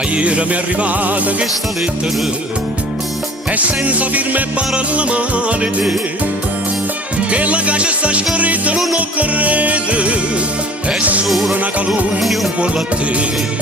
Ma ieri mi è arrivata questa lettera e senza firma e parola male te, che la caccia sta scritta non ho credo, è solo una calunnia un po' a te,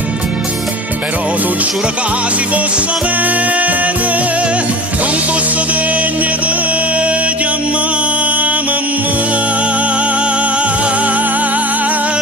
però tu giuro che si possa avere, non posso degno di chiamare mamma,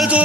tu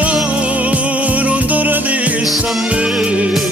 non te la dici a me.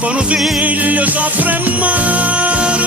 Per un figlio soffre male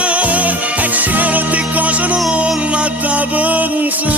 e certe cose non la da pensare.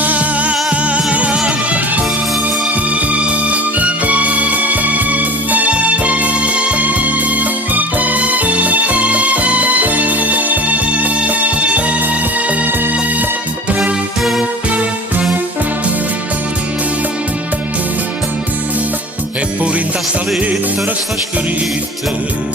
Eppure in sta lettera sta scritta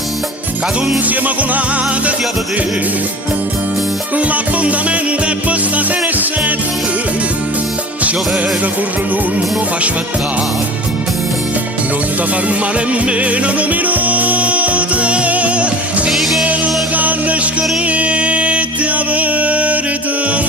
che tu insieme con Ada ti a vedere, l'appuntamento è per stasera e 7, se io vedo corre non fa aspettare, non ti far male nemmeno un minuto, sì che le canne scritte a verità,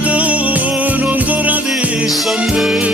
tu non te la dici a me.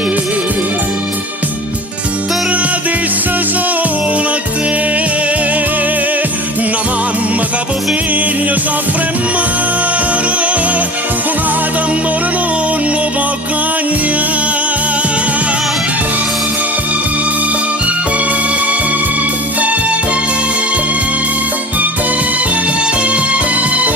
Capo figlio soffre male, con l'amore non lo può cagnare.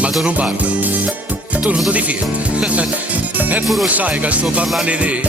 Ma tu non parli, tu non ti difendi. Eppure sai che sto parlando di te.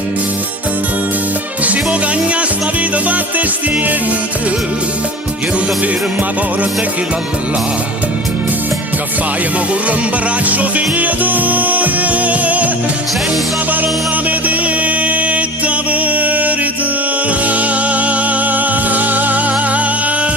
Si può cagnare sta vita fatta e stiente, io non ti fermo a porta che là là, che fai mo corre un braccio figlio tuo, senza parlare detta verità,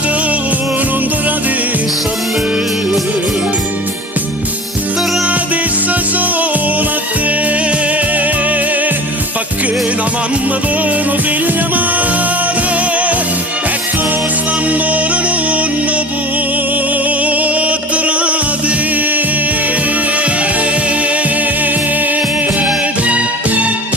tu non te la dici a me, te la dici solo a te. Che una mamma per un figlio